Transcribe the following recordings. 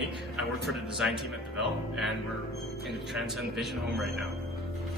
Yannick. I work for the design team at Dvele, and we're in the Transcend Vision home right now.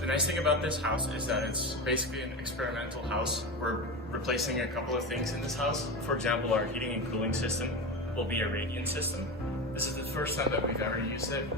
The nice thing about this house is that it's basically an experimental house. We're replacing a couple of things in this house. For example, our heating and cooling system will be a radiant system. This is the first time that we've ever used it.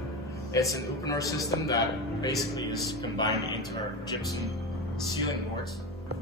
It's an Uponor system that basically is combined into our gypsum ceiling boards.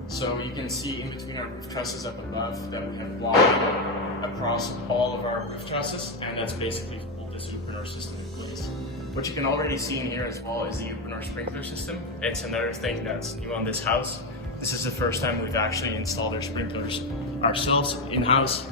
So you can see in between our roof trusses up above that we have blocked across all of our roof trusses, and that's basically to hold this Uponor system in place. What you can already see in here as well is the Uponor sprinkler system. It's another thing that's new on this house. This is the first time we've actually installed our sprinklers ourselves in-house,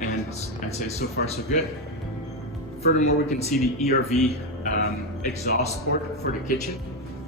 and I'd say so far so good. Furthermore, we can see the ERV exhaust port for the kitchen.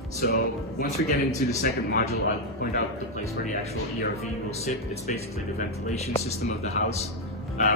So once we get into the second module, I'll point out the place where the actual ERV will sit. It's basically the ventilation system of the house.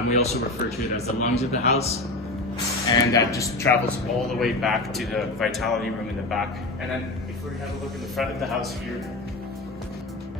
We also refer to it as the lungs of the house. And that just travels all the way back to the vitality room in the back. And then if we have a look in the front of the house here.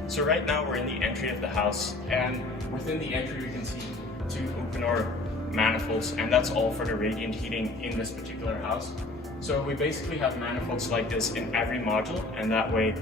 So right now we're in the entry of the house, and within the entry we can see two Uponor manifolds, and that's all for the radiant heating in this particular house. So we basically have manifolds like this in every module, and that way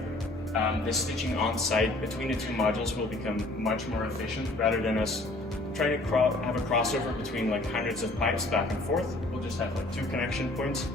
the stitching on site between the two modules will become much more efficient rather than us trying to have a crossover between like hundreds of pipes back and forth. We'll just have like two connection points,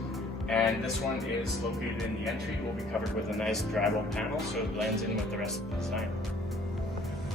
and this one is located in the entry. It will be covered with a nice drywall panel so it blends in with the rest of the design.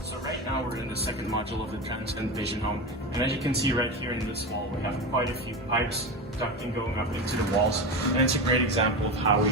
So right now we're in the second module of the Transcend Vision home, and as you can see right here in this wall we have quite a few pipes ducting going up into the walls, and it's a great example of how we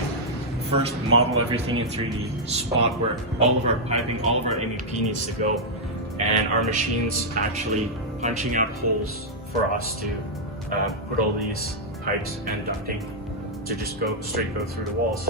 first model everything in 3D, spot where all of our piping, all of our MEP needs to go, and our machines actually punching out holes for us to put all these pipes and ducting to just go through the walls.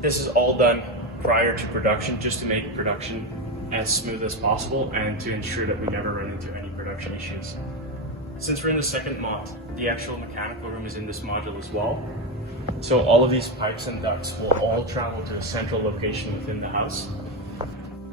This is all done prior to production, just to make production as smooth as possible and to ensure that we never run into any production issues. Since we're in the second mod, the actual mechanical room is in this module as well. So all of these pipes and ducts will all travel to a central location within the house.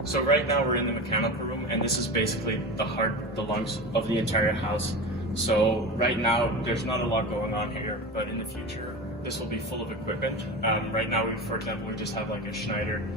So right now we're in the mechanical room, and this is basically the heart, the lungs of the entire house. So right now there's not a lot going on here, but in the future this will be full of equipment. Right now, for example, we just have like a Schneider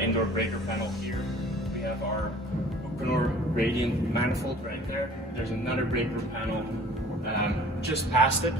indoor breaker panel here. We have our Uponor radiant manifold right there. There's another breaker panel just past it.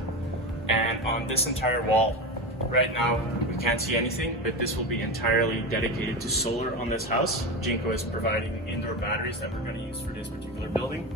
And on this entire wall, right now, we can't see anything, but this will be entirely dedicated to solar on this house. Jinko is providing indoor batteries that we're going to use for this particular building.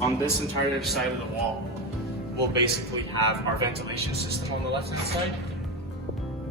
On this entire side of the wall, we'll basically have our ventilation system on the left-hand side.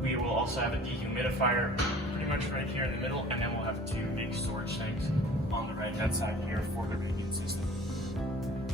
We will also have a dehumidifier pretty much right here in the middle, and then we'll have two big storage tanks on the right-hand side here for the radiant system.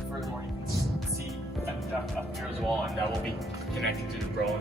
Furthermore, you can see a duct up here as well, and that will be connected to the Broan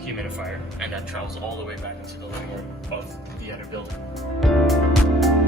humidifier, and that travels all the way back into the living room of the other building.